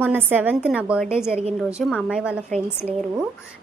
మొన్న 7th నా birthday జరిగిన రోజు మా అమ్మాయి వాళ్ళ ఫ్రెండ్స్ లేరు.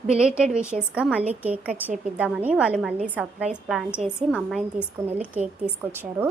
బిలేటెడ్ విషెస్గా మళ్ళీ కేక్ కట్ చేపిద్దామని వాళ్ళు మళ్ళీ సర్ప్రైజ్ ప్లాన్ చేసి మా అమ్మాయిని తీసుకుని వెళ్ళి కేక్ తీసుకొచ్చారు.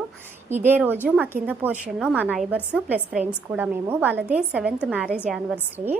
ఇదే రోజు మా కింద పోర్షన్లో మా నైబర్స్ ప్లస్ ఫ్రెండ్స్ కూడా మేము వాళ్ళదే 7th మ్యారేజ్ యానివర్సరీ.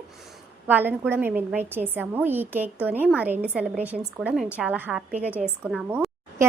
వాళ్ళని కూడా మేము ఇన్వైట్ చేసాము. ఈ కేక్తోనే మా 2 సెలబ్రేషన్స్ కూడా మేము చాలా హ్యాపీగా చేసుకున్నాము.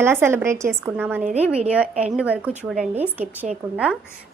ఎలా సెలబ్రేట్ చేసుకున్నాం అనేది వీడియో ఎండ్ వరకు చూడండి, స్కిప్ చేయకుండా.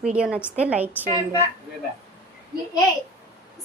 వీడియో నచ్చితే లైక్ చేయండి.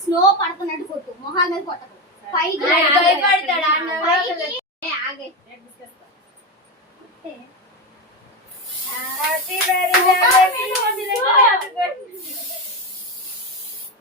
స్నో పడుతున్నట్టు కొట్టు, మొహాల మీద కొట్టదు. పైకి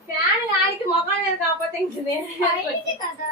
ఫ్యాన్ గాలికి మొఖం లేదు కాకపోతే ఇంకదే కదా.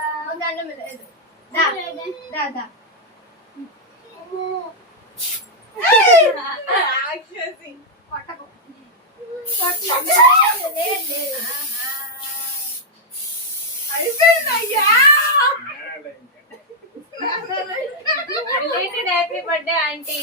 Happy birthday aunty.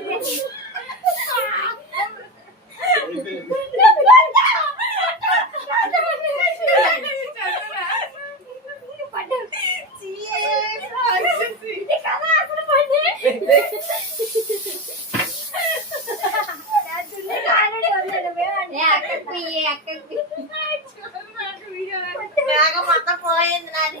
మొత్తం పోయింది నాది.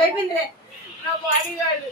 అయిపోయిందిలే నా బాడీ గార్డ్.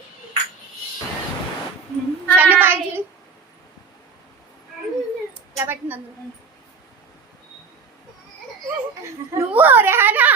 నువ్వు Rehana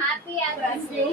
happy anniversary.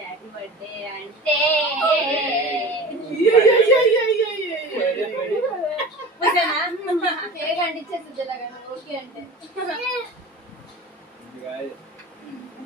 Happy birthday అంటే కేక్ అంటించేసి ఓకే అంటే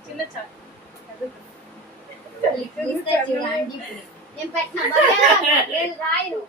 చిన్న చాలు నేను పెట్టిన రాయను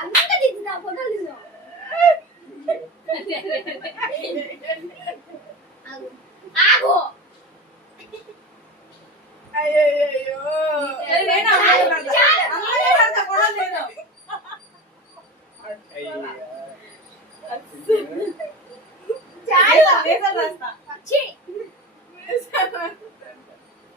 అంతా దిద్దుతా ఫోటోలు ఆగు.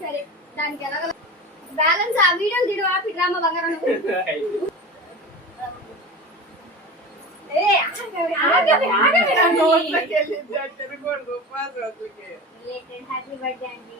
సరే దానికి ఎలా బ్యాలెన్స్ ఆ వీడియోలు తీడు ఆపి డ్రామా బంగారం. హ్యాపీ బర్త్డే అండి.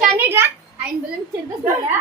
చనిడ్రా ఆయన బిల్లు చెప్పేస్తాడా?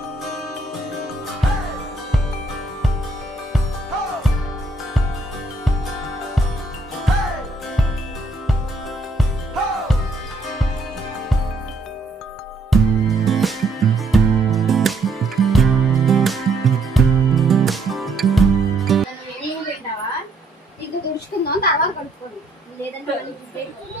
ఇది తుడుచుకుందాం, తర్వాత కడుక్కోండి, లేదంటే మళ్ళీ జిడ్డు అయిపోతుంది.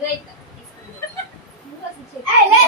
Wait. ఏయ్, లే.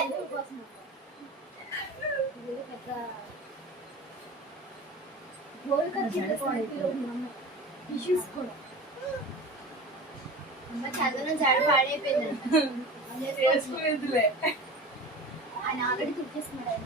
అమ్మ చందనం జాడు పాడైపోయిందంట. చేసుకునేదిలే. ఆయన ఆల్రెడీ తుడిచేస్తున్నాడు.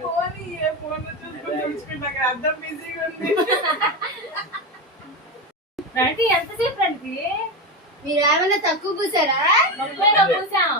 ఫోన్ చూసుకుని చూసుకుంటాక అర్థం బిజీగా ఉంది. రండి ఎంతసేపు రండి మీరు ఏమైనా తక్కువ పూసారా? పూసాం.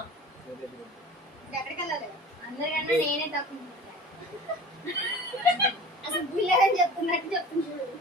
ఎక్కడికి వెళ్ళాలి? అందరికన్నా నేనే తక్కువ పూసా. అసలు పూలేదని చెప్తున్నట్టు చెప్తుంది చూడు.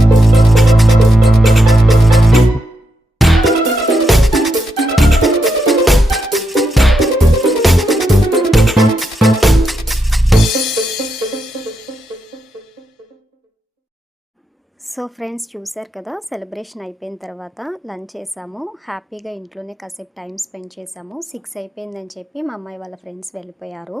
సో ఫ్రెండ్స్ చూశారు కదా, సెలబ్రేషన్ అయిపోయిన తర్వాత లంచ్ చేసాము. హ్యాపీగా ఇంట్లోనే కాసేపు టైం స్పెండ్ చేసాము. 6 అయిపోయిందని చెప్పి మా అమ్మాయి వాళ్ళ ఫ్రెండ్స్ వెళ్ళిపోయారు.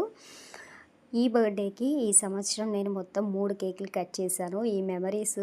ఈ బర్త్డేకి ఈ సంవత్సరం నేను మొత్తం 3 కేకులు కట్ చేశాను. ఈ మెమరీస్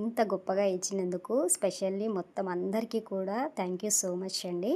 ఇంత గొప్పగా ఇచ్చినందుకు స్పెషల్లీ మొత్తం అందరికీ కూడా థ్యాంక్ యూ సో మచ్ అండి.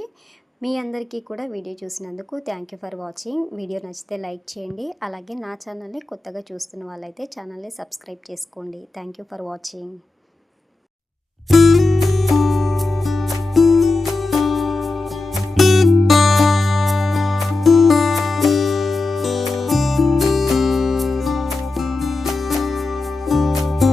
మీ అందరికీ కూడా వీడియో చూసినందుకు thank you for watching. Video నచ్చితే లైక్ చేయండి. అలాగే నా ఛానల్ని కొత్తగా చూస్తున్న వాళ్ళైతే ఛానల్ని సబ్స్క్రైబ్ చేసుకోండి. Thank you for watching.